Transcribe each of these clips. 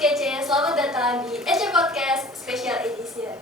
kece, selamat datang di EC Podcast Special Edition.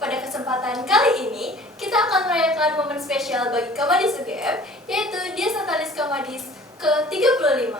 Pada kesempatan kali ini, kita akan merayakan momen spesial bagi Kamadis UGM, yaitu Dies Natalis Kamadis ke-35.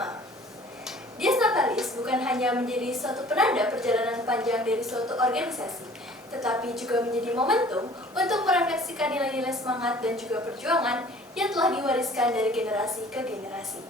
Dies Natalis bukan hanya menjadi suatu penanda perjalanan panjang dari suatu organisasi, tetapi juga menjadi momentum untuk merefleksikan nilai-nilai semangat dan juga perjuangan yang telah diwariskan dari generasi ke generasi.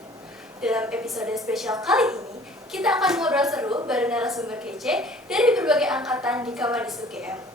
Dalam episode spesial kali ini, kita akan ngobrol seru bareng narasumber kece dari berbagai angkatan di Kamadis UGM.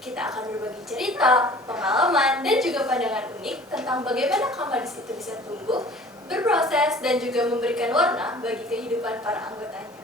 Kita akan berbagi cerita, pengalaman, dan juga pandangan unik tentang bagaimana Kamadis itu bisa tumbuh, berproses, dan juga memberikan warna bagi kehidupan para anggotanya.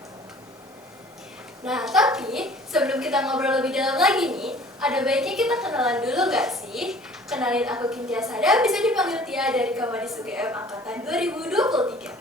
Nah, tapi sebelum kita ngobrol lebih dalam lagi nih, ada baiknya kita kenalan dulu gak sih? Kenalin, aku Kintia Sada, bisa dipanggil Tia dari Kamadis UGM Angkatan 2023.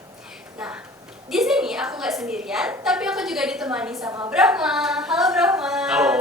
Nah, di sini aku gak sendirian, tapi aku juga ditemani sama Brahma. Halo Brahma. Halo.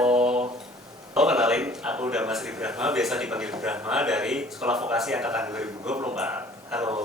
Oh, kenalin, aku udah Mas Brahma, biasa dipanggil Brahma dari Sekolah Vokasi Angkatan 2024. Halo.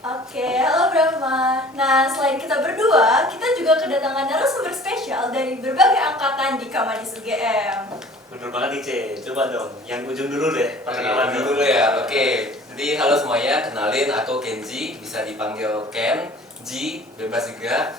Oke, halo Brahma. Nah, selain kita berdua, kita juga kedatangan narasumber spesial dari berbagai angkatan di Kamadis UGM. Bener banget nih, Ce. Coba dong, yang ujung dulu deh, perkenalan dulu ya. Oke. Jadi halo semuanya, kenalin aku Kenji, bisa dipanggil Ken, Ji, bebas juga.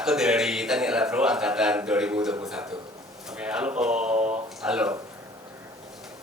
Aku dari Teknik Elektro Angkatan 2021. Oke, halo Ko. Halo.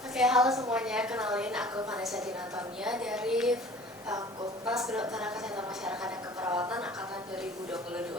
Oke, halo semuanya. Kenalin, aku Vanessa Dinatonia dari Fakultas Kedokteran Kesehatan Masyarakat dan Keperawatan Angkatan 2022.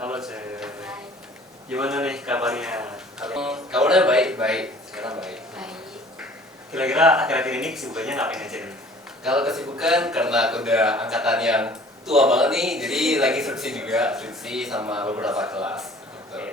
Halo, Ce. Hai. Gimana nih kabarnya? Kabarnya baik. Sekarang baik. Baik. Kira-kira akhir-akhir ini kesibukannya ngapain aja nih? Kalau kesibukan karena aku udah angkatan yang tua banget nih, jadi lagi skripsi sama beberapa kelas. Gitu. Oke.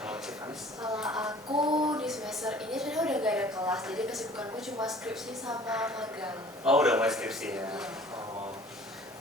Kalau Ce Vanis? Kalau aku di semester ini sebenarnya udah gak ada kelas, jadi kesibukanku cuma skripsi sama magang. Oh, udah mulai skripsi ya? Iya. Oh,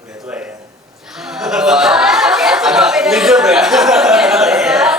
udah tua ya? Agak jujur ya.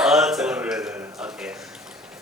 Oh, cuma udah tua. Oke.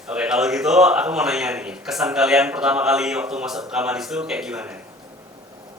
Oke, kalau gitu aku mau nanya nih, kesan kalian pertama kali waktu masuk ke Kamadis itu kayak gimana?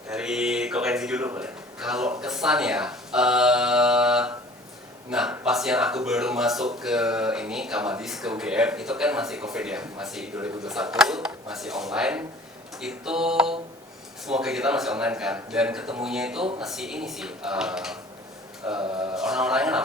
Dari Kokenzi dulu boleh? Kalau kesan ya, nah pas yang aku baru masuk ke ini Kamadis ke UGM itu kan masih COVID ya, masih 2021, masih online. Itu semua kegiatan masih online kan, dan ketemunya itu masih ini sih orang-orangnya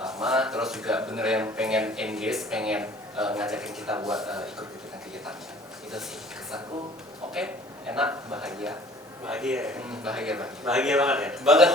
lama, terus juga bener yang pengen engage, pengen ngajakin kita buat ikut kegiatan-kegiatannya. Itu sih kesanku, oke, enak, bahagia. Bahagia ya? Bahagia. Bahagia banget ya? Banget.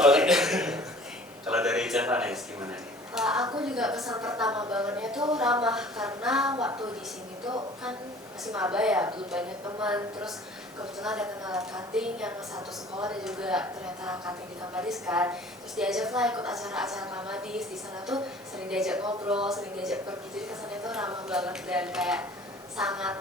Kalau dari Ce Vanis gimana nih? Aku juga kesan pertama bangetnya tuh ramah, karena waktu di sini tuh kan masih maba ya, belum banyak teman. Terus kebetulan ada kenalan cutting yang satu sekolah dan juga ternyata cutting di Kamadis kan. Terus diajak lah ikut acara-acara Kamadis. Di sana tuh sering diajak ngobrol, sering diajak pergi. Jadi kesannya tuh ramah banget dan kayak sangat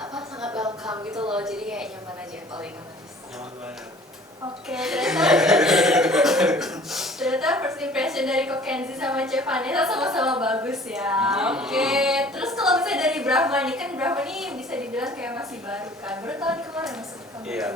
welcome gitu loh. Jadi kayak nyaman aja kalau di Kamadis. Nyaman banget. Oke, ternyata first impression dari Kokenzi sama Ce Vanessa sama-sama bagus ya. Oke, terus kalau misalnya dari Brahma nih, kan Brahma nih bisa dibilang kayak masih baru kan, baru tahun kemarin masuk ke Kamadis. Iya,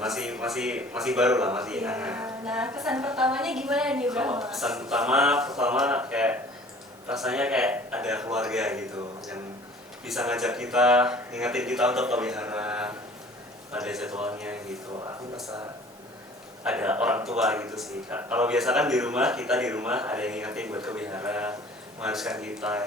masih baru lah, masih Iya. hangat. Nah, kesan pertamanya gimana nih Kalau Brahma? kesan pertama kayak rasanya kayak ada keluarga gitu yang bisa ngajak kita, ngingetin kita untuk ke wihara pada jadwalnya gitu. Aku merasa ada orang tua gitu sih. Kalau biasa kan di rumah ada yang ngingetin buat ke wihara, mengharuskan kita,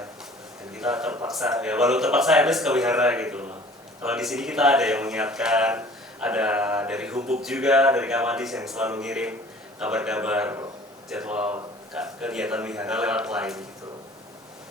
dan kita terpaksa ya, walau terpaksa harus ke wihara gitu loh. Kalau di sini kita ada yang mengingatkan, ada dari Humbuk juga, dari Kamadis yang selalu ngirim kabar-kabar jadwal kegiatan wihara lewat line gitu.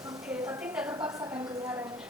Oke, tapi nggak terpaksa kan ke wiharanya?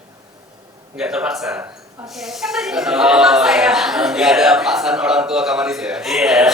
Nggak terpaksa. Oke, kan tadi disebut terpaksa ya? Nggak ada paksaan orang tua Kamadis ya? Iya.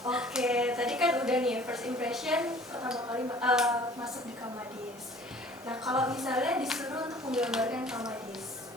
Oke, tadi kan udah nih first impression pertama kali masuk di Kamadis. Nah, kalau misalnya disuruh untuk menggambarkan Kamadis,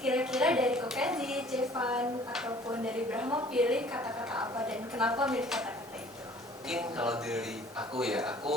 kira-kira dari Kokenzi, Ce Van, ataupun dari Brahma pilih kata-kata apa dan kenapa milih kata-kata itu? Mungkin kalau dari aku ya, aku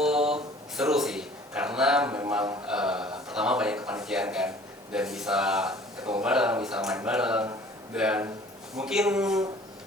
seru sih karena memang pertama banyak kepanitiaan kan, dan bisa ketemu bareng, bisa main bareng, dan mungkin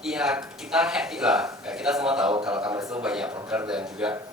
ya kita happy lah. Ya, kita semua tahu kalau Kamaris itu banyak proker dan juga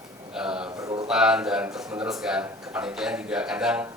berurutan dan terus menerus kan. Kepanitiaan juga kadang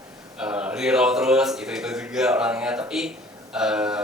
reroll terus itu juga orangnya, tapi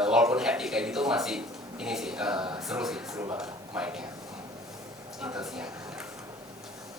walaupun happy kayak gitu masih ini sih seru banget mainnya. Itu sih ya.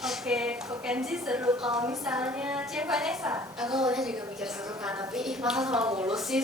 Oke, kok Kenzi seru. Kalau misalnya Cek Vanessa? Aku awalnya juga mikir seru kan, tapi masa sama mulus sih,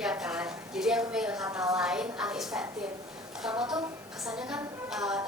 ya kan. Jadi aku pilih kata lain, unexpected. Pertama tuh kesannya kan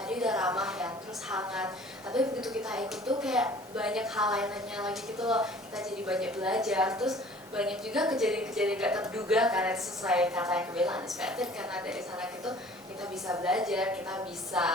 tadi udah ramah ya, terus hangat. Tapi begitu kita ikut tuh kayak banyak hal lainnya lagi gitu loh. Kita jadi banyak belajar, terus banyak juga kejadian-kejadian gak terduga karena sesuai kata yang kebilang unexpected. Karena dari sana gitu kita bisa belajar, kita bisa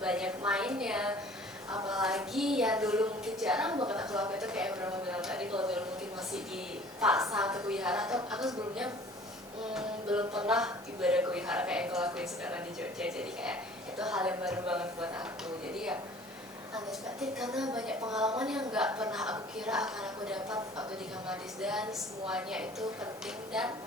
banyak mainnya. Apalagi yang dulu mungkin jarang banget aku lakuin itu kayak Brahma bilang tadi, kalau dulu mungkin masih dipaksa ke wihara, atau aku sebelumnya belum pernah ibadah ke wihara kayak yang aku lakuin sekarang di Jogja. Jadi kayak itu hal yang baru banget buat aku. Jadi ya unexpected karena banyak pengalaman yang nggak pernah aku kira akan aku dapat waktu di Kamadis, dan semuanya itu penting dan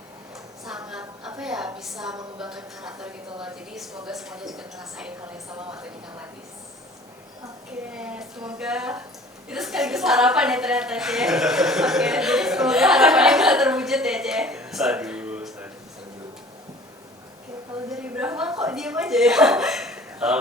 sangat bisa mengembangkan karakter gitu loh. Jadi semoga semuanya juga ngerasain hal yang sama waktu di Kamadis. Oke, semoga itu sekaligus harapan ya ternyata Cek. Oke, jadi semoga harapannya bisa terwujud ya Cek. Sadu. Oke, kalau dari Brahma kok diem aja ya?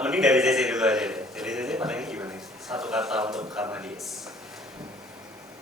Mending dari CC dulu aja deh. Dari CC pandangannya gimana sih? Satu kata untuk Kamadis.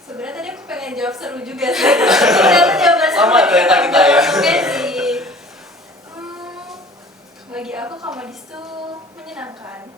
Sebenarnya tadi aku pengen jawab seru juga sih. Ternyata jawaban Sama ternyata kita ya. Oke sih. Bagi aku Kamadis tuh menyenangkan.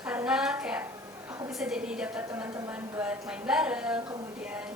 Karena kayak aku bisa jadi dapat teman-teman buat main bareng, kemudian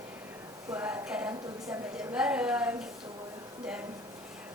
buat kadang tuh bisa belajar bareng gitu. Dan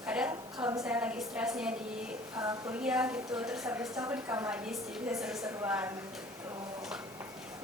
kadang kalau misalnya lagi stresnya di kuliah gitu, terus habis itu aku di Kamadis jadi bisa seru-seruan gitu.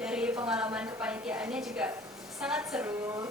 Dari pengalaman kepanitiaannya juga sangat seru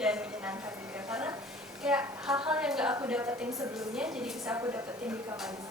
dan menyenangkan juga, karena kayak hal-hal yang gak aku dapetin sebelumnya jadi bisa aku dapetin di Kamadis.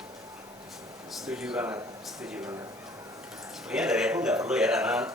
Setuju banget. Sebenarnya dari aku nggak perlu ya, karena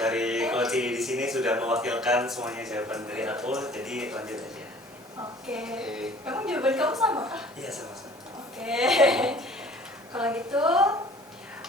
dari Coach di sini sudah mewakilkan semuanya jawaban dari aku, jadi lanjut aja. Oke. Emang jawaban kamu sama kah? Iya, sama-sama. Oke. Kalau gitu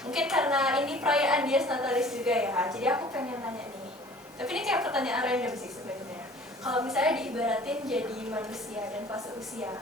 mungkin karena ini perayaan Dies Natalis juga ya, jadi aku pengen nanya nih. Tapi ini kayak pertanyaan random sih sebenarnya. Kalau misalnya diibaratin jadi manusia dan fase usia,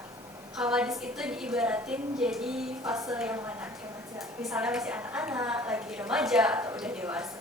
Kamadis itu diibaratin jadi fase yang mana? Kayak misalnya masih anak-anak, lagi remaja, atau udah dewasa?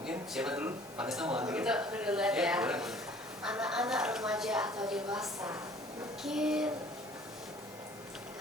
Mungkin siapa dulu? Vanessa mau dulu? Gitu aku duluan ya. Boleh. Anak-anak, remaja atau dewasa? Mungkin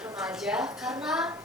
remaja, karena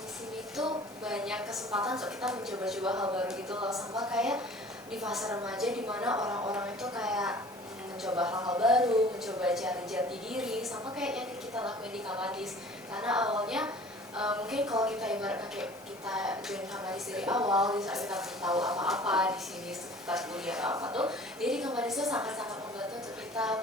di sini tuh banyak kesempatan untuk kita mencoba-coba hal baru gitu loh. Sama kayak di fase remaja dimana orang-orang itu kayak mencoba hal-hal baru, mencoba cari jati diri, sama kayak yang kita lakuin di Kamadis. Karena awalnya mungkin kalau kita ibaratkan kayak kita join Kamadis dari awal, di saat kita belum tahu apa-apa di sini sekitar kuliah atau apa tuh, jadi Kamadis itu sangat-sangat membantu untuk kita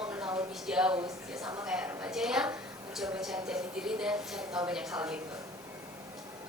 mengenal lebih jauh, ya sama kayak remaja yang mencoba cari jati diri dan cari tahu banyak hal gitu.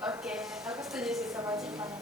Oke, aku setuju sih sama Cipan.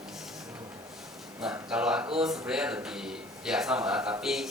Nah, kalau aku sebenarnya lebih ya sama, tapi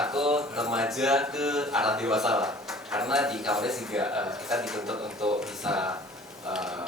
aku remaja ke arah dewasa lah. Karena di Kamadis juga kita dituntut untuk bisa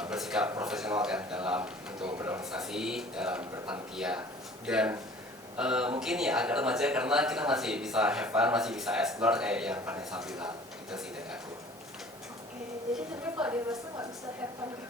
bersikap profesional kan dalam untuk berorganisasi, dalam berpanitia, dan mungkin ya agak remaja karena kita masih bisa have fun, masih bisa explore kayak yang Vanessa bilang. Itu sih dari aku. Oke, jadi tapi kalau dewasa nggak bisa have fun gitu.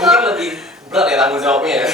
Mungkin lebih berat ya tanggung jawabnya ya.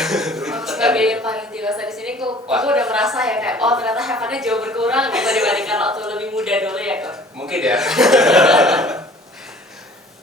Sebagai yang paling dewasa di sini, aku udah merasa ya kayak ternyata have fun-nya jauh berkurang gitu dibandingkan waktu lebih muda dulu ya kok. Mungkin ya.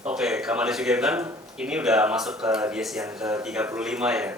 Oke, Kamadis juga kan ini udah masuk ke Dies yang ke-35 ya.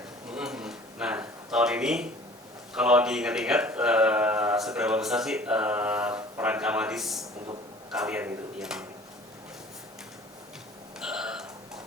Nah, tahun ini kalau diingat-ingat seberapa besar sih peran Kamadis untuk kalian gitu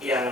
yang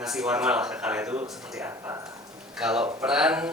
ngasih warna lah ke kalian itu seperti apa? Kalau peran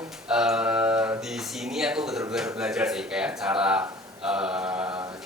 di sini aku benar-benar belajar sih kayak cara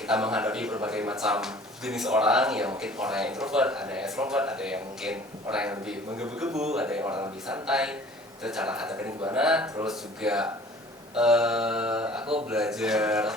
kita menghadapi berbagai macam jenis orang, ya mungkin orang yang introvert, ada yang extrovert, ada yang mungkin orang yang lebih menggebu-gebu, ada yang orang lebih santai. Itu cara hadapin gimana. Terus juga aku belajar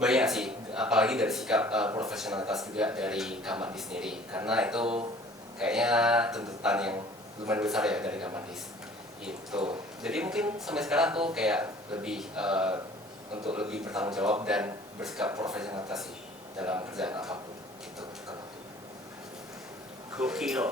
banyak sih, apalagi dari sikap profesionalitas juga dari Kamadi sendiri, karena itu kayaknya tuntutan yang lumayan besar ya dari Kamadis itu. Jadi mungkin sampai sekarang aku kayak lebih untuk lebih bertanggung jawab dan bersikap profesionalitas sih dalam kerjaan apapun gitu. Kalau Gokil.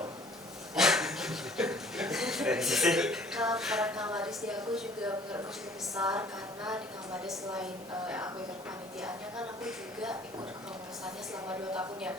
Kalau peran Kamadis di aku juga menurutku cukup besar, karena di Kamadis selain aku ikut kepanitiaannya kan aku juga ikut kepengurusannya selama 2 tahun ya.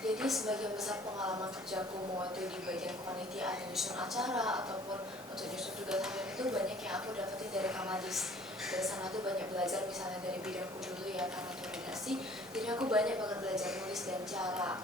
Jadi sebagian besar pengalaman kerjaku, mau itu di bagian kepanitiaan, nyusun acara ataupun untuk nyusun tugas harian, itu banyak yang aku dapetin dari Kamadis. Dari sana tuh banyak belajar, misalnya dari bidangku dulu ya, karena koordinasi. Jadi aku banyak banget belajar nulis dan cara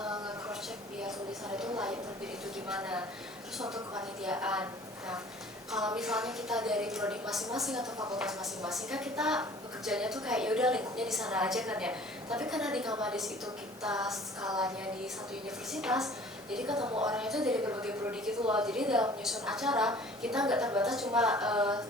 nge-cross check biar tulisan itu layak terbit itu gimana. Terus untuk kepanitiaan, nah kalau misalnya kita dari prodi masing-masing atau fakultas masing-masing kan kita bekerjanya tuh kayak ya udah lingkupnya di sana aja kan ya. Tapi karena di Kamadis itu kita skalanya di satu universitas, jadi ketemu orang itu dari berbagai prodi gitu loh. Jadi dalam menyusun acara kita nggak terbatas cuma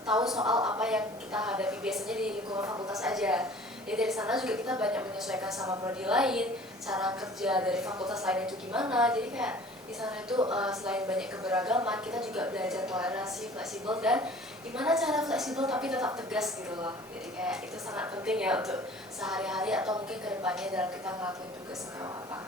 tahu soal apa yang kita hadapi biasanya di lingkungan fakultas aja. Jadi dari sana juga kita banyak menyesuaikan sama prodi lain, cara kerja dari fakultas lain itu gimana. Jadi kayak di sana itu selain banyak keberagaman, kita juga belajar toleransi, fleksibel, dan gimana cara fleksibel tapi tetap tegas gitu loh. Jadi kayak itu sangat penting ya untuk sehari-hari atau mungkin kedepannya dalam kita ngelakuin tugas atau apa.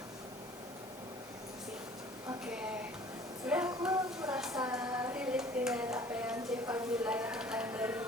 Oke, sebenarnya aku merasa relate dengan apa yang Jevan bilang tentang dari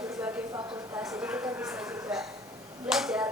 berbagai fakultas. Jadi kita bisa juga belajar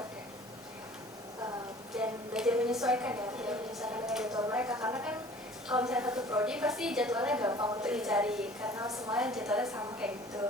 dan belajar menyesuaikan ya, belajar menyesuaikan dengan jadwal mereka. Karena kan kalau misalnya satu prodi pasti jadwalnya gampang untuk dicari karena semuanya jadwalnya sama kayak gitu.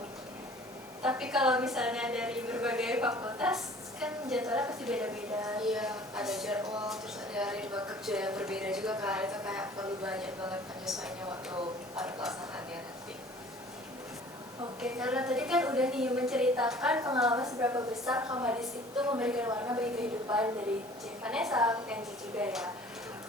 Tapi kalau misalnya dari berbagai fakultas kan jadwalnya pasti beda-beda. Iya, ada jadwal, terus ada ritme kerja yang berbeda juga kan. Itu kayak perlu banyak banget penyesuaiannya waktu pada pelaksanaannya nanti. Oke, karena tadi kan udah nih menceritakan pengalaman seberapa besar Kamadis itu memberikan warna bagi kehidupan dari Vanessa, Kenzi juga ya.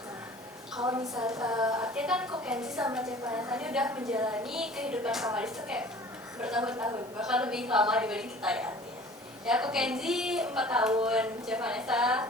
Nah, kalau misal artinya kan kok Kenzi sama Vanessa ini udah menjalani kehidupan Kamadis tuh kayak bertahun-tahun, bahkan lebih lama dibanding kita ya artinya. Ya aku Kenzi 4 tahun, Vanessa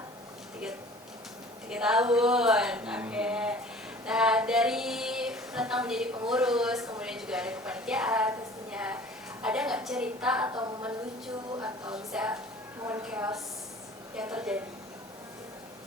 3 tahun. Oke. Nah, dari tentang menjadi pengurus, kemudian juga ada kepanitiaan, pastinya ada nggak cerita atau momen lucu atau bisa momen chaos yang terjadi?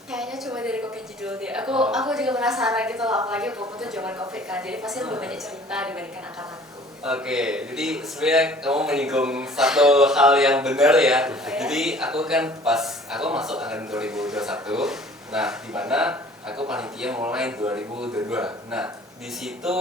Kayaknya cuma dari Kokenji dulu deh. Aku juga penasaran gitu loh, apalagi waktu itu zaman Covid kan. Jadi pasti lebih banyak cerita dibandingkan angkatanku. Oke, jadi sebenarnya kamu menyinggung satu hal yang benar ya. Jadi aku kan pas aku masuk angkatan 2021, nah di mana aku panitia mulai 2022. Nah di situ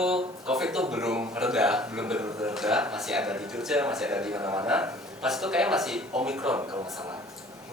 Covid tuh belum reda, belum benar-benar reda, masih ada di Jogja, masih ada di mana-mana. Pas itu kayak masih Omikron kalau nggak salah.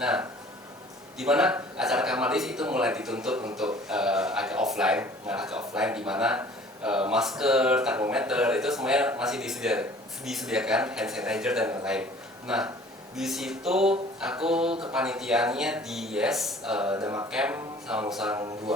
Nah di mana acara Kamadis itu mulai dituntut untuk agak offline, di mana masker, termometer itu semuanya masih disediakan, hand sanitizer dan lain-lain. Nah di situ aku kepanitiaannya di YES, Damakem sama Musang 2.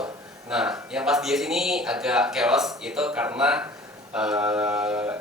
Nah yang pas di YES ini agak chaos itu karena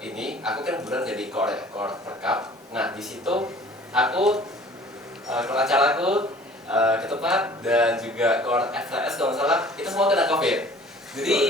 ini aku kan kebetulan jadi core perkap. Nah di situ aku core acaraku ketupat dan juga core FLS kalau nggak salah itu semua kena COVID. Jadi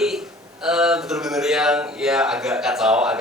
betul-betul yang ya agak kacau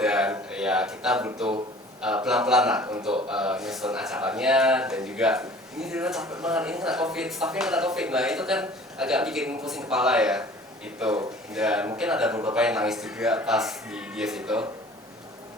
dan ya kita butuh pelan-pelan lah untuk nyusun acaranya, dan juga ini dia capek banget, ini kena COVID, staffnya kena COVID. Nah itu kan agak bikin pusing kepala ya itu, dan mungkin ada beberapa yang nangis juga pas di dia situ.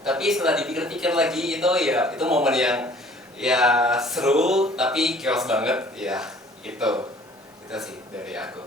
Tapi setelah dipikir-pikir lagi itu ya itu momen yang ya seru tapi chaos banget ya itu sih dari aku.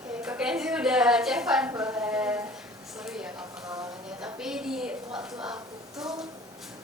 Oke, Kak Kenzi udah Cevan boleh. Seru ya kalau pengalamannya. Tapi di waktu aku tuh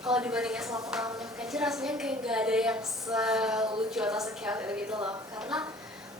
kalau dibandingkan sama pengalaman yang Kenji rasanya kayak gak ada yang selucu atau sekian gitu loh. Karena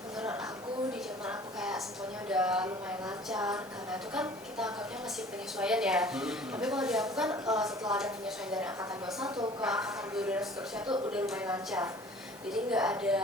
menurut aku di zaman aku kayak semuanya udah lumayan lama lancar karena itu kan kita anggapnya masih penyesuaian ya. Tapi kalau di aku kan setelah ada penyesuaian dari angkatan 21 ke angkatan 22 dan seterusnya tuh udah lumayan lancar. Jadi nggak ada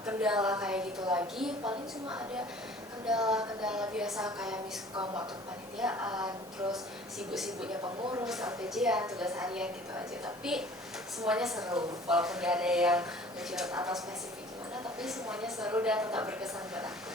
kendala kayak gitu lagi, paling cuma ada kendala-kendala biasa kayak miskom waktu kepanitiaan, terus sibuk-sibuknya pengurus, LPJ-an, tugas harian gitu aja. Tapi semuanya seru, walaupun nggak ada yang menjurut atau spesifik gimana, tapi semuanya seru dan tetap berkesan buat aku.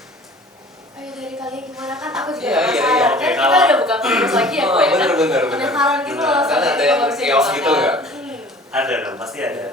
Ayo dari kalian gimana, kan aku juga Iya, penasaran, iya. kan Oke, kita kalau- udah buka pengurus lagi ya, Boy, kan? Bener. Penasaran gitu loh, Kan sampai ada yang pengurus chaos gimana. gitu nggak? Ada dong, pasti ada.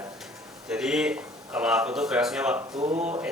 Jadi kalau aku tuh chaosnya waktu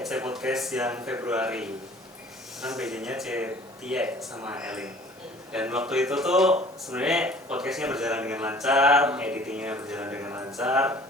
EC Podcast yang Februari, kan BJ-nya Tia sama Elin. Dan waktu itu tuh sebenarnya podcastnya berjalan dengan lancar, editingnya berjalan dengan lancar.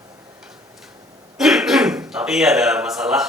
Tapi ada masalah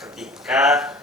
ketika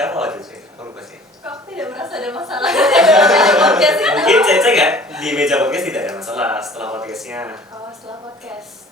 apa lagi sih? Aku lupa sih. Kok tidak merasa ada masalah dalam podcast itu? Mungkin Cece nggak di meja podcast tidak ada masalah setelah podcastnya. Oh, setelah podcast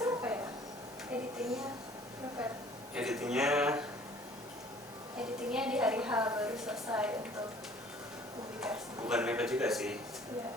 kenapa ya? Editingnya kenapa ya? Editingnya di hari H baru selesai untuk publikasi. Bukan mepet juga sih. Iya.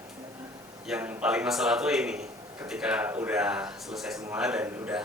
Yang paling masalah tuh ini ketika udah selesai semua dan udah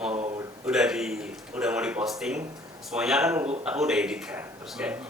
mau diposting semuanya kan aku udah edit kan, terus kayak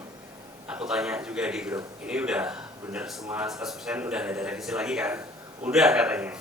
aku tanya juga di grup, ini udah bener semua 100%, udah gak ada revisi lagi kan? Udah katanya.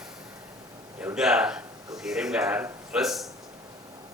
Ya udah, aku kirim kan. Terus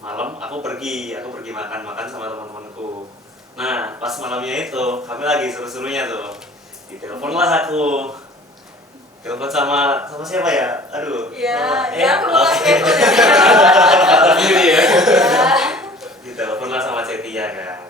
malam aku pergi makan sama teman-temanku. Nah, pas malamnya itu kami lagi seru-serunya tuh. Ditelepon lah aku. Telepon sama siapa ya? Aduh. Iya, aku mau oke. Sendiri ya. Ditelepon lah sama Cetia kan.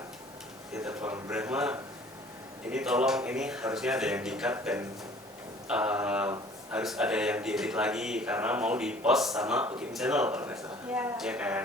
Ditelepon, Brahma, ini tolong, ini harusnya ada yang di-cut dan harus ada yang diedit lagi karena mau di-post sama UKIM Channel kalau nggak salah. Iya. Iya kan.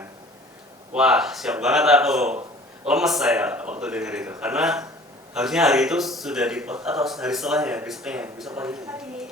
Wah, siap banget aku. Lemes saya waktu denger itu karena harusnya hari itu sudah di-post atau hari setelahnya, besok pagi.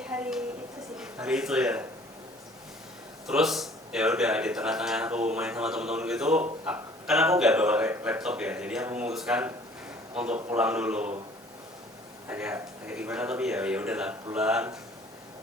Hari itu sih. Hari itu ya. Terus ya udah di tengah-tengah aku main sama temen-temen gitu, kan aku gak bawa laptop ya, jadi aku memutuskan untuk pulang dulu. Agak gimana tapi ya udahlah pulang.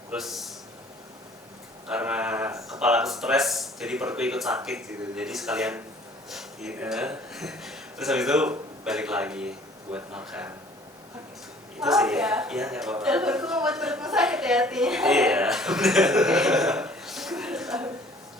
Terus karena kepala aku stres, jadi perutku ikut sakit gitu, jadi sekalian terus habis itu balik lagi buat makan. Itu Oh, sih ya? iya nggak apa-apa. Teleponku membuat perutmu sakit ya artinya. Iya.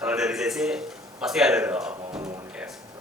Kalau dari Ceci pasti ada dong momen-momen kayak gitu.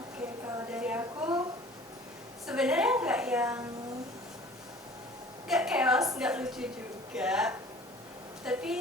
Oke, kalau dari aku sebenarnya nggak chaos, nggak lucu juga. Tapi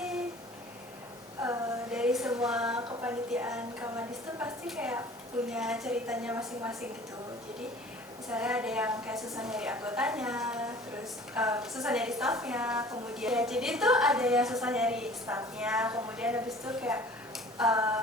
dari semua kepanitiaan Kamadis tuh pasti kayak punya ceritanya masing-masing gitu. Jadi misalnya ada yang kayak susah nyari anggotanya, terus susah nyari staffnya, kemudian ya, jadi tuh ada yang susah nyari staffnya, kemudian habis itu kayak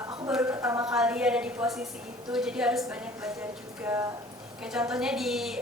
aku baru pertama kali ada di posisi itu, jadi harus banyak belajar juga. Kayak contohnya di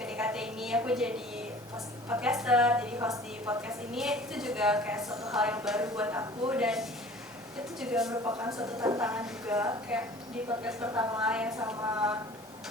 PDKT ini aku jadi podcaster, jadi host di podcast ini itu juga kayak suatu hal yang baru buat aku dan itu juga merupakan suatu tantangan juga. Kayak di podcast pertama yang sama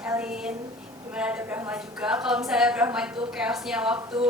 Elin, dimana ada Brahma juga. Kalau misalnya Brahma itu chaosnya waktu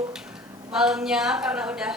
malamnya karena udah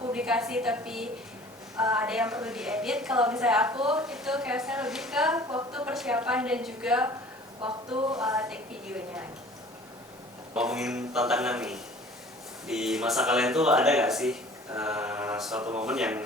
publikasi tapi ada yang perlu diedit. Kalau misalnya aku itu chaosnya lebih ke waktu persiapan dan juga waktu take videonya. Ngomongin tantangan nih, di masa kalian tuh ada nggak sih suatu momen yang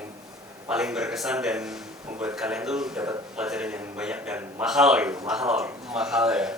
paling berkesan dan membuat kalian tuh dapat pelajaran yang banyak dan mahal gitu, mahal Ya.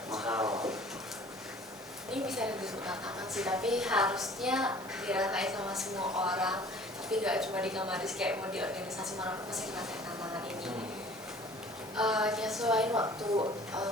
Ini bisa disebut tantangan sih, tapi harusnya dirasain sama semua orang. Tapi gak cuma di Kamadis, kayak mau di organisasi manapun pasti ngerasain tantangan ini. Nyesuaiin waktu,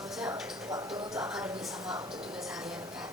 misalnya waktu untuk akademi sama untuk tugas harian kan.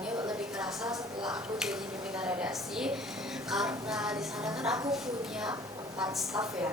Ini lebih kerasa setelah aku jadi pimpinan redaksi, karena di sana kan aku punya 4 staff ya.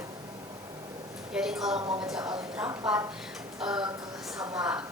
Jadi kalau mau ngejadwalin rapat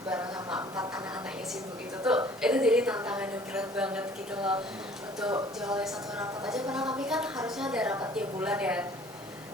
bareng sama 4 anak-anak yang sibuk itu jadi tantangan yang berat banget gitu loh. Untuk jadwalin satu rapat aja, karena kami kan harusnya ada rapat tiap bulan ya.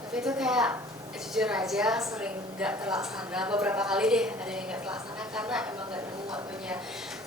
Tapi itu kayak jujur aja sering nggak terlaksana. Beberapa kali deh ada yang nggak terlaksana karena emang nggak nemu waktunya.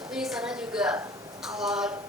Tapi di sana juga kalau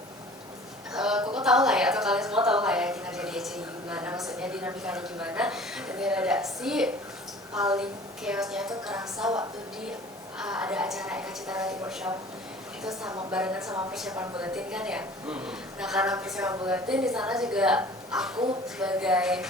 persiapan buletin kan ya. Hmm. Nah karena persiapan buletin di sana juga aku sebagai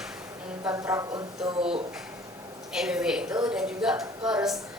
pemprov untuk EBW itu, dan juga aku harus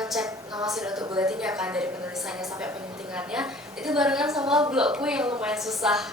ngecek ngawasin untuk buletinnya kan, dari penulisannya sampai penyuntingannya itu barengan sama blogku yang lumayan susah.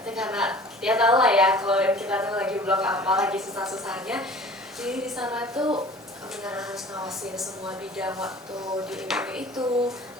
Itu karena dia tahu lah ya kalau kita tuh lagi blog apa, lagi susah-susahnya. Jadi di sana tuh beneran harus ngawasin semua bidang waktu di EBW itu,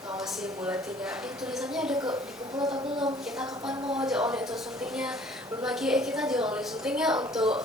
ngawasin buletinnya, tulisannya ada dikumpul atau belum, kita kapan mau jadwalin itu syutingnya, belum lagi kita jadwalin syutingnya untuk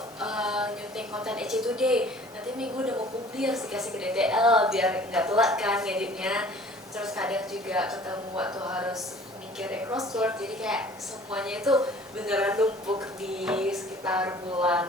nyunting konten EC Today, nanti minggu udah mau publis, dikasih ke DTL biar nggak telat kan ngeditnya. Terus kadang juga ketemu waktu harus mikirin crossword, jadi kayak semuanya itu beneran numpuk di sekitar bulan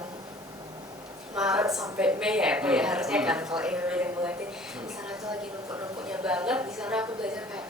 Maret sampai Mei ya, itu ya harusnya kan kalau EBW yang buletin. Di sana tuh lagi numpuk-numpuknya banget. Di sana aku belajar kayak,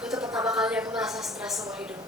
itu pertama kalinya aku merasa stres seumur hidup.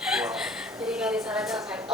Wow. Jadi kan di sana tuh kayak,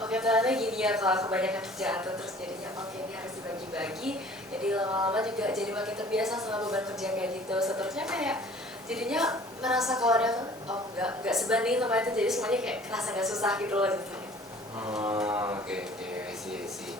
oke ternyata gini ya kalau kebanyakan kerjaan tuh, terus jadinya oke ini harus dibagi-bagi. Jadi lama-lama juga jadi makin terbiasa sama beban kerja kayak gitu. Seterusnya kayak jadinya merasa kalau ada nggak sebanding sama itu, jadi semuanya kayak kerasa nggak susah gitu loh gitu. Oke, sih.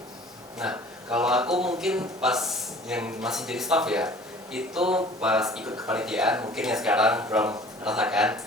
Nah, kalau aku mungkin pas yang masih jadi staff ya, itu pas ikut kepanitiaan, mungkin yang sekarang belum merasakan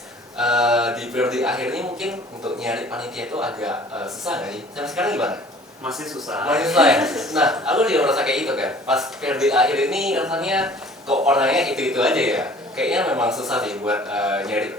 di periode akhir ini mungkin untuk nyari panitia itu agak susah nggak sih? Sampai sekarang gimana? Masih susah. Masih susah ya? Nah, aku juga merasa kayak itu kan. Pas periode akhir ini rasanya kok orangnya itu-itu aja ya. Kayaknya memang susah sih buat nyari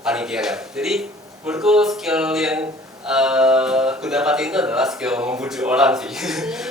panitia kan. Jadi menurutku skill yang aku dapatin itu adalah skill membujuk orang sih.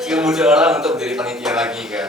Skill membujuk orang untuk jadi panitia lagi kan.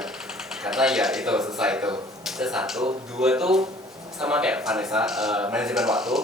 Karena ya itu susah itu. Itu satu, dua tuh sama kayak Vanessa, manajemen waktu.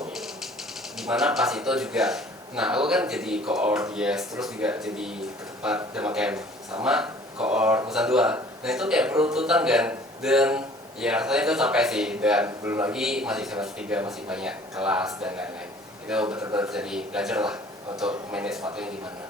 Dimana pas itu juga, nah aku kan jadi koor yes, terus juga jadi ketempat Dama Camp sama koor Nusa Dua. Nah itu kayak peruntutan kan, dan ya rasanya itu capek sih, dan belum lagi masih semester 3 masih banyak kelas dan lain-lain. Itu betul-betul jadi belajar lah untuk manage waktunya gimana,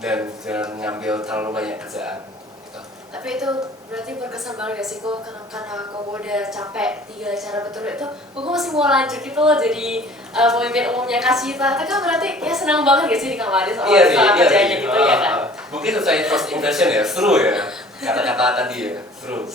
dan jangan ngambil terlalu banyak kerjaan gitu. Tapi itu berarti berkesan banget gak sih kok, karena kok udah capek 3 acara betul itu, kok masih mau lanjut gitu loh jadi pemimpin umumnya Kasita. Itu kan berarti ya senang banget gak sih di Kamari soal kerjanya gitu ya kan? Mungkin sesuai first impression ya, seru ya kata-kata tadi ya, seru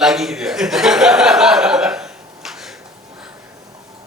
lagi gitu ya.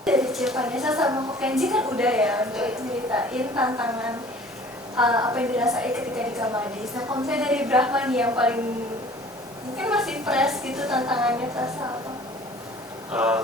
Dari Vanessa sama Kok Kenji kan udah ya untuk ceritain tantangan apa yang dirasain ketika di Kamadis. Nah kalau misalnya dari Brahma nih yang paling mungkin masih fresh gitu, tantangannya terasa apa?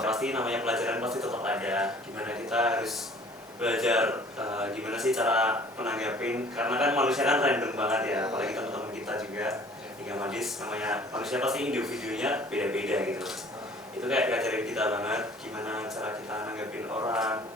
Pasti namanya pelajaran pasti tetap ada. Gimana kita harus belajar gimana sih cara menanggapin, karena kan manusia kan random banget ya, apalagi teman-teman kita juga di Kamadis, namanya manusia pasti individunya beda-beda gitu. Itu kayak ngajarin kita banget gimana cara kita nanggapin orang,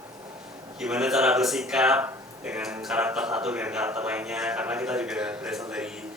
gimana cara bersikap dengan karakter satu dengan karakter lainnya, karena kita juga berasal dari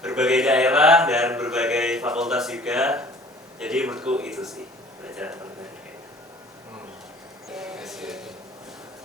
berbagai daerah dan berbagai fakultas juga. Jadi menurutku itu sih pelajaran penting kayaknya.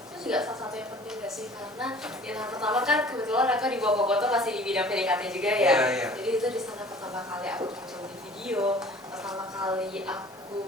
Itu juga salah satu yang penting gak sih, karena yang pertama kan kebetulan aku di Bobogoto masih di bidang PDKT juga ya. Jadi itu di sana pertama kali aku muncul di video, pertama kali aku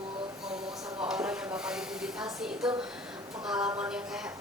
ngomong sama orang yang bakal dipublikasi, itu pengalaman yang kayak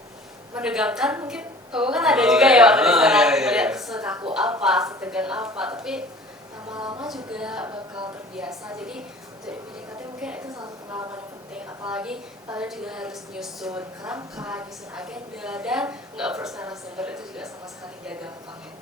menegangkan. Mungkin kamu kan ada juga ya waktu di sana, melihat sekaku apa, setegang apa, tapi lama-lama juga bakal terbiasa. Jadi untuk di PDKT mungkin itu salah satu pengalaman yang penting, apalagi kalian juga harus nyusun kerangka, nyusun agenda, dan nggak first narasumber, itu juga sama sekali gak gampang ya.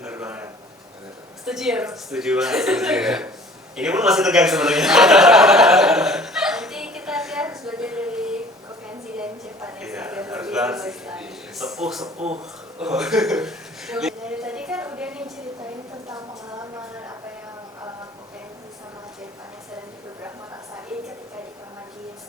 Bener banget. Setuju ya Bro? Setuju banget. Setuju ya. Ini pun masih tegang sebenarnya. Nanti kita harus belajar dari Kok Kenji dan Vanessa. Iya, biar harus lebih banget bagus sih. lagi. Sepuh. Dari tadi kan udah nih ceritain tentang pengalaman apa yang Kok Kenji sama Vanessa dan juga Brahma rasain ketika di Kamadis.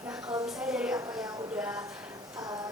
Nah kalau misalnya dari apa yang udah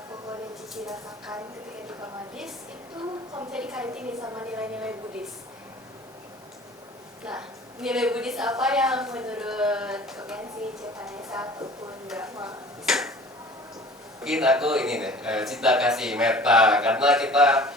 Koko dan Cici rasakan ketika di Kamadis, itu kalau misalnya dikaitin nih sama nilai-nilai Buddhis. Nah, nilai Buddhis apa yang menurut Kok Kenji, Vanessa ataupun Brahma? Mungkin aku ini deh, cinta kasih meta, karena kita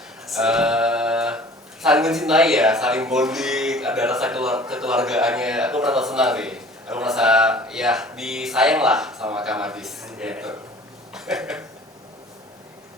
saling mencintai ya, saling bonding, ada rasa kekeluargaannya. Aku merasa senang sih, aku merasa ya disayang lah sama Kamadis. gitu.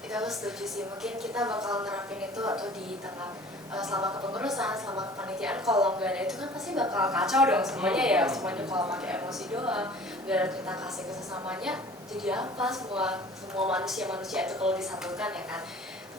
Itu aku setuju sih, mungkin kita bakal nerapin itu atau di tengah selama kepengurusan, selama kepanitiaan. Kalau nggak ada itu kan pasti bakal kacau dong semuanya ya, semuanya kalau pakai emosi doang, nggak ada kita kasih ke sesamanya, jadi apa semua manusia itu kalau disatukan ya kan.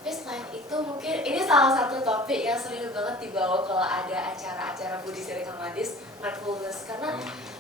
Tapi selain itu mungkin ini salah satu topik yang sering banget dibawa kalau ada acara-acara Buddhis dari Kamadis, mindfulness. Karena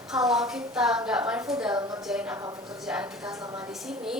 kalau kita nggak mindful dalam ngerjain apapun kerjaan kita selama di sini,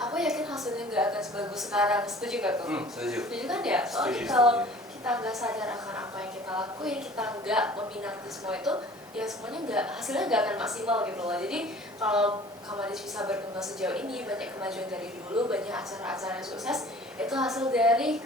aku yakin hasilnya nggak akan sebagus sekarang. Setuju nggak tuh? Setuju. Setuju kan ya? Soalnya Setuju, kalau setuju. kita nggak sadar akan apa yang kita lakuin, kita nggak meminati semua itu, ya semuanya hasilnya nggak akan maksimal gitu loh. Jadi kalau Kamadis bisa berkembang sejauh ini, banyak kemajuan dari dulu, banyak acara-acara yang sukses, itu hasil dari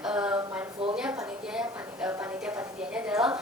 mindfulnya panitia-panitianya dalam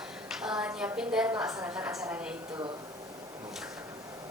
nyiapin dan melaksanakan acaranya itu.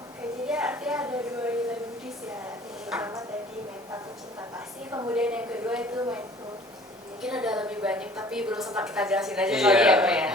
Oke, jadi artinya ada dua nilai Buddhis ya. Yang pertama tadi metta atau cinta kasih, kemudian yang kedua itu mindful. Mungkin ada lebih banyak tapi belum sempat kita jelasin aja kali ya Pak ya.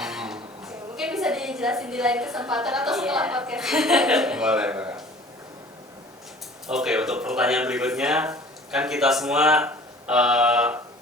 Oke, mungkin bisa dijelasin di lain kesempatan atau setelah podcast ini. Boleh banget. Oke, untuk pertanyaan berikutnya, kan kita semua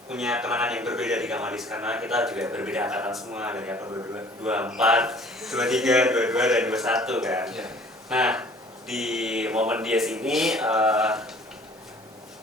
punya kenangan yang berbeda di Kamadis karena kita juga berbeda angkatan semua, dari angkatan 24, 23, 22 dan 21 kan. Iya. Nah, di momen Dies ini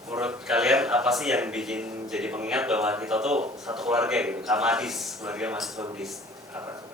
menurut kalian apa sih yang bikin jadi pengingat bahwa kita tuh satu keluarga gitu, Kamadis, keluarga mahasiswa Buddhis? Apa tuh?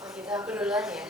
Oh gitu, aku duluan ya.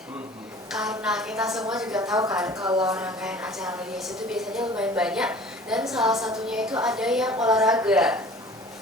Karena kita semua juga tahu kan kalau rangkaian acara Dies itu biasanya lumayan banyak dan salah satunya itu ada yang olahraga.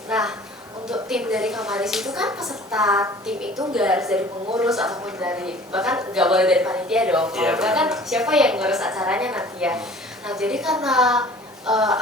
Nah, untuk tim dari Kamadis itu kan peserta tim itu nggak harus dari pengurus ataupun dari, bahkan nggak boleh dari panitia dong. Kalau Iya, nggak kan siapa yang ngurus acaranya nanti ya. Nah jadi karena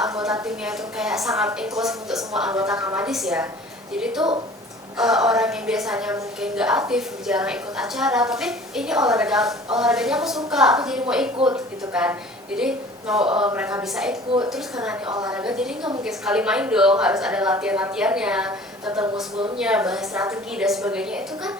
anggota timnya itu kayak sangat inklusif untuk semua anggota Kamadis ya. Jadi tuh orang yang biasanya mungkin nggak aktif, jarang ikut acara, tapi ini olahraganya aku suka, aku jadi mau ikut gitu kan. Jadi mau mereka bisa ikut, terus karena ini olahraga jadi nggak mungkin sekali main dong, harus ada latihannya, ketemu sebelumnya, bahas strategi dan sebagainya. Itu kan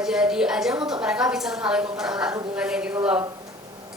jadi ajang untuk mereka bisa saling mempererat hubungannya gitu loh.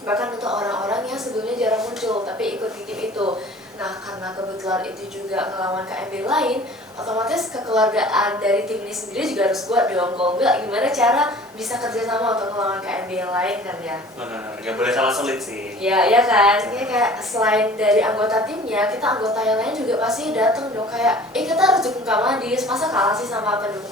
Bahkan untuk orang-orang yang sebelumnya jarang muncul tapi ikut di tim itu. Nah karena kebetulan itu juga ngelawan KMB lain, otomatis kekeluargaan dari tim ini sendiri juga harus kuat dong. Kalau enggak gimana cara bisa kerjasama untuk ngelawan KMB yang lain kan ya. Benar, nggak boleh kalah sulit sih. Ya, ya kan. Ini kayak selain dari anggota timnya, kita anggota yang lain juga pasti datang dong kayak, kita harus dukung Kamadis. Masa kalah sih sama pendukung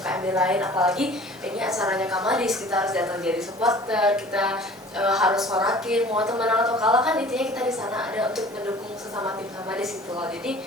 KMB lain? Apalagi ini acaranya Kamadis, kita harus datang jadi supporter, kita harus sorakin, mau temenang atau kalah kan intinya kita di sana ada untuk mendukung sesama tim Kamadis gitu loh. Jadi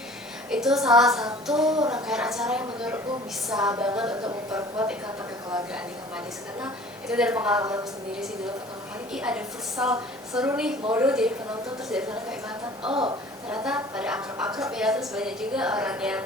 itu salah satu rangkaian acara yang menurutku bisa banget untuk memperkuat ikatan kekeluargaan di Kamadis, karena itu dari pengalamanku sendiri sih. Dulu pertama kali ada futsal seru nih, mau dulu jadi penonton, terus dari sana kayak ikatan, oh ternyata pada akrab-akrab ya, terus banyak juga orang yang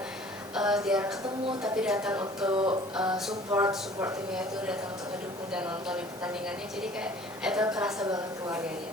jarang ketemu tapi datang untuk support timnya, itu datang untuk mendukung dan nonton pertandingannya. Jadi kayak itu kerasa banget keluarganya.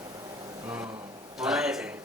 Mana ya sih?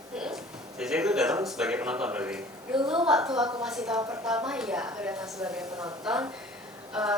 Cici itu datang sebagai penonton berarti? Dulu waktu aku masih tahun pertama ya aku datang sebagai penonton,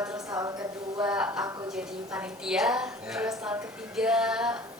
terus tahun kedua aku jadi panitia, terus tahun ketiga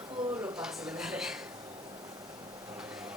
aku lupa sebenarnya.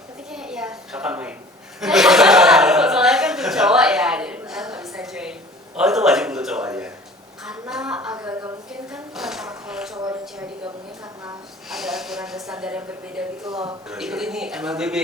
Tapi kayak ya Kapan main? soalnya kan untuk cowok ya, jadi benar nggak bisa join. Oh, itu wajib untuk cowok aja? Karena agak-agak mungkin kan karena kalau cowok dan cewek digabungin karena ada aturan dan standar yang berbeda gitu loh. Ikut ini MLBB.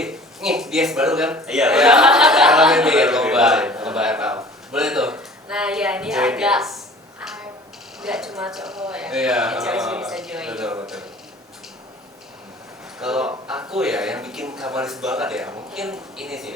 Nih, Dies baru kan? Iya. MLBB lomba ML. Boleh tuh. Nah ya ini Join, agak guys. nggak cuma cowok ya, Iya, yang cewek juga bisa join. betul. Kalau aku ya yang bikin Kamadis banget ya, mungkin ini sih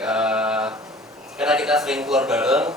karena kita sering keluar bareng.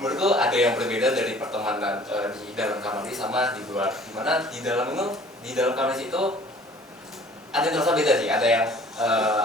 Menurutku ada yang berbeda dari pertemanan di dalam Kamadis sama di luar. Dimana di dalam Kamadis itu ada yang terasa beda sih. Ada yang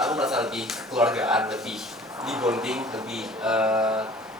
aku merasa lebih keluargaan, lebih di bonding, lebih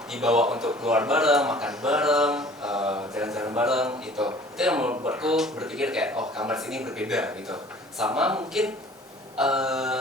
dibawa untuk keluar bareng, makan bareng, jalan-jalan bareng. Itu yang membuatku berpikir kayak, oh Kamadis ini berbeda gitu. Sama mungkin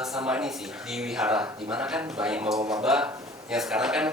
sama ini sih di wihara, dimana kan banyak maba-maba yang sekarang kan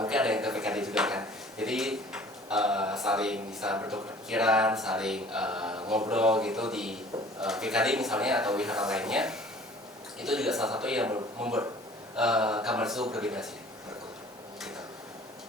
mungkin ada yang ke PKD juga kan. Jadi saling bisa bertukar pikiran, saling ngobrol gitu di PKD misalnya atau wihara lainnya. Itu juga salah satu yang membuat Kamadis itu berbeda sih menurutku. Gitu.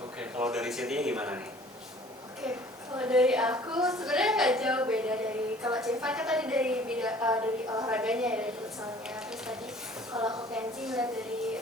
Oke, kalau dari Cynthia gimana nih? Oke, kalau dari aku sebenarnya nggak jauh beda dari kalau Cevan kan tadi dari dari olahraganya ya, dari futsalnya. Terus tadi kalau aku Kenzi ngeliat dari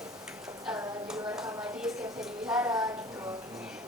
di luar Kamadis kayak misalnya di wihara gitu.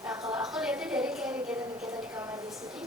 Nah kalau aku lihatnya dari kayak kegiatan-kegiatan di Kamadis. Jadi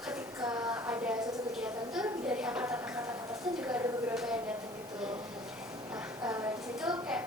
ketika ada suatu kegiatan tuh dari angkatan-angkatan atasnya juga ada beberapa yang datang gitu. Nah di situ kayak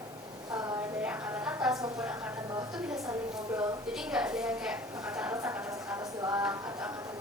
dari angkatan atas maupun angkatan bawah tuh bisa saling ngobrol. Jadi nggak ada yang kayak angkatan atas doang atau angkatan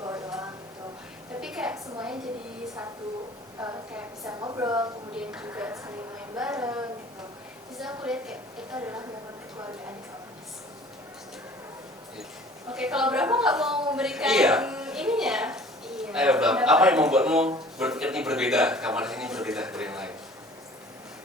bawah doang gitu. Tapi kayak semuanya jadi satu, kayak bisa ngobrol, kemudian juga saling main bareng gitu. Jadi aku lihat kayak itu adalah momen kekeluargaan di Kamadis. Oke, kalau berapa nggak mau memberikan Iya. ininya? Iya. Ayo Bram, apa yang membuatmu berpikir ini berbeda? Kamadis ini berbeda dari yang lain?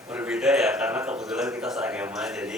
Berbeda ya, karena kebetulan kita seagama, jadi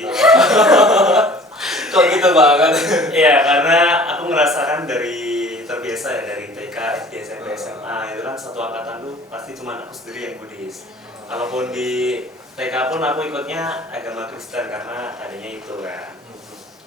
Kok gitu banget? iya, karena aku ngerasakan dari terbiasa ya, dari TK, SD, SMP, SMA itu kan satu angkatan tuh pasti cuma aku sendiri yang Buddhis. Kalaupun di TK pun aku ikutnya agama Kristen karena adanya itu kan.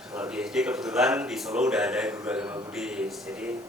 Kalau di SD kebetulan di Solo udah ada guru agama Buddhis, jadi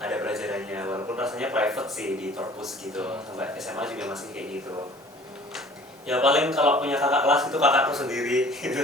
ada pelajarannya, walaupun rasanya private sih di Torpus gitu. Sampai SMA juga masih kayak gitu. Ya paling kalau punya kakak kelas itu kakakku sendiri gitu.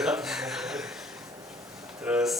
Terus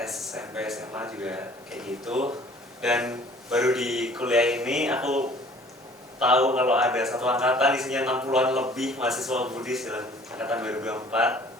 SMP SMA juga kayak gitu. Dan baru di kuliah ini aku tahu kalau ada satu angkatan isinya 60-an lebih mahasiswa Buddhis dalam angkatan 2024.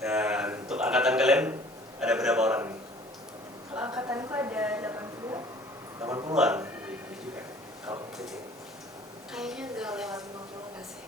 Dan untuk angkatan kalian ada berapa orang nih? Kalau angkatanku ada 80. 80-an? Ini juga. Kalau Cici? Kayaknya nggak lewat 50 nggak sih?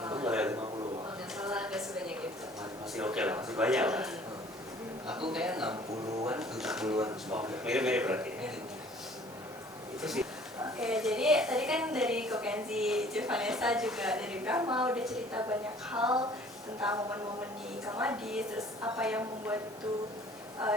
Aku nggak lihat 50. Kalau nggak salah nggak sebanyak itu. Masih oke lah, masih banyak lah. Aku kayak 60-an, 70-an Oh, mirip-mirip berarti. Itu sih. Oke, jadi tadi kan dari Kokenzi, Vanessa juga dari Brahma udah cerita banyak hal tentang momen-momen di Kamadis, terus apa yang membuat itu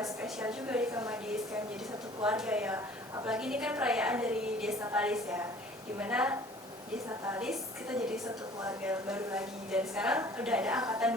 spesial juga di Kamadis, kayak menjadi satu keluarga ya. Apalagi ini kan perayaan dari Dies Natalis ya, dimana Dies Natalis kita jadi satu keluarga baru lagi. Dan sekarang udah ada angkatan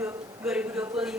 2025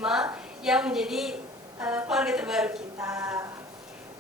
yang menjadi keluarga terbaru kita.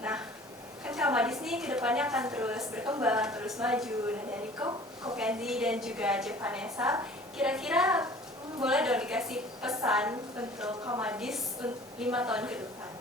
Nah, kan Kamadis nih kedepannya akan terus berkembang, terus maju. Nah dari Kokenzi dan juga Vanessa, kira-kira boleh dong dikasih pesan untuk Kamadis 5 tahun ke depan.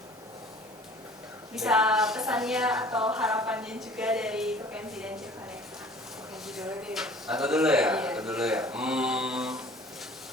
Bisa pesannya atau harapannya juga dari Kokenzi dan Vanessa. Kokenzi dulu deh. Aku dulu ya, Iya. aku dulu ya.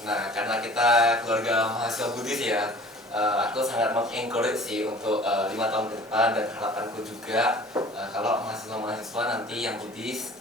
Nah, karena kita keluarga mahasiswa Buddhis ya, aku sangat mengencourage sih untuk 5 tahun ke depan, dan harapanku juga kalau mahasiswa-mahasiswa nanti yang Buddhis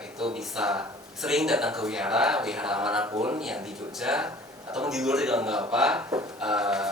itu bisa sering datang ke wihara manapun yang di Jogja ataupun di luar juga nggak apa,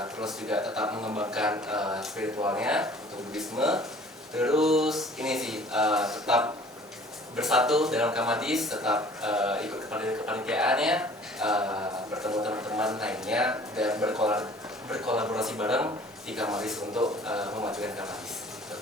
terus juga tetap mengembangkan spiritualnya untuk Buddhisme. Terus ini sih tetap bersatu dalam Kamadis, tetap ikut kepanitiaannya, bertemu teman-teman lainnya, dan berkolaborasi bareng di Kamadis untuk memajukan Kamadis. Gitu.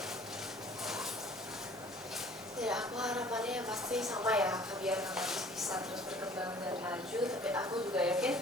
Ya, aku harapannya yang pasti sama ya, biar Kamadis bisa terus berkembang dan maju. Tapi aku juga yakin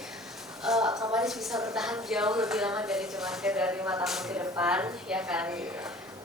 Kamadis bisa bertahan jauh lebih lama dari cuma sekedar 5 tahun ke depan, ya kan?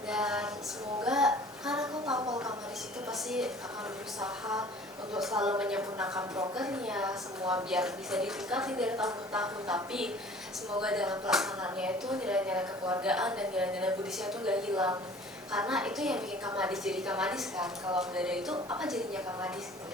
Dan semoga, karena aku kapal Kamadis itu pasti akan berusaha untuk selalu menyempurnakan prokernya, semua biar bisa ditingkatin dari tahun ke tahun. Tapi semoga dalam pelaksanaannya itu nilai-nilai kekeluargaan dan nilai-nilai Buddhisnya itu gak hilang. Karena itu yang bikin Kamadis jadi Kamadis kan. Kalau nggak ada itu, apa jadinya Kamadis gitu.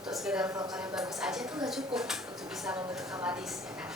Untuk sekedar proker yang bagus aja tuh nggak cukup untuk bisa membentuk Kamadis, ya kan.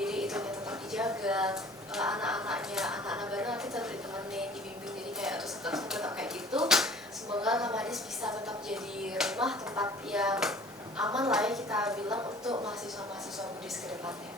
Jadi itu tetap dijaga, anak-anaknya, anak-anak baru nanti tetap ditemenin, dibimbing, jadi kayak terus tetap kayak gitu. Semoga Kamadis bisa tetap jadi rumah, tempat yang aman lah ya kita bilang untuk mahasiswa-mahasiswa Buddhis ke depannya.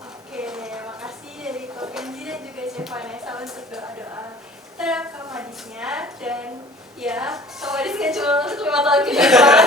Oke, makasih dari Kokenzi dan juga Vanessa untuk doa-doa terhadap Kamadisnya. Dan ya, Kamadis nggak cuma untuk 5 tahun ke depan,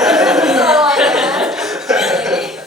selamanya. Jadi,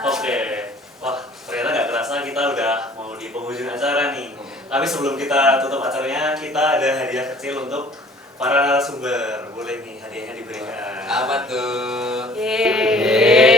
Oke, wah ternyata nggak kerasa kita udah mau di penghujung acara nih. Tapi sebelum kita tutup acaranya, kita ada hadiah kecil untuk para narasumber. Boleh nih hadiahnya diberikan. Apa tuh? Yeay.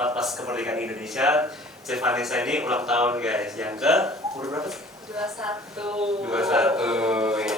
tepat pas kemerdekaan Indonesia, Chef Vanessa ini ulang tahun guys. Yang ke umur berapa sih? 21. 21 ya.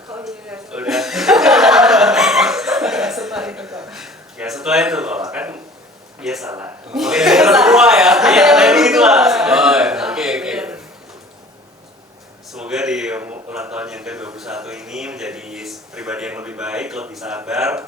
Kok jadi Udah. setelah itu kok. Ya setelah itu kok kan biasalah. Oke, berdua ya. Iya, kayak begitu lah. Oh, ya. Oke. Semoga di ulang tahun yang ke-21 ini menjadi pribadi yang lebih baik, lebih sabar,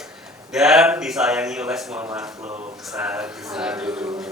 dan disayangi oleh semua makhluk. Sadu.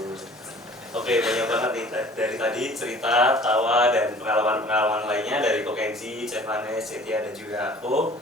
Oke, banyak banget nih dari tadi cerita, tawa, dan pengalaman-pengalaman lainnya dari Ko Kenzi, Chef Vanes, Setia, dan juga aku.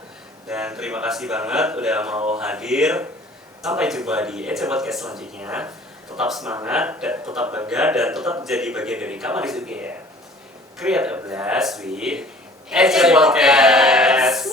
Dan terima kasih banget udah mau hadir. Sampai jumpa di EC Podcast selanjutnya. Tetap semangat, tetap bangga, dan tetap menjadi bagian dari Kamadis UGM. Create a blast with EC Podcast.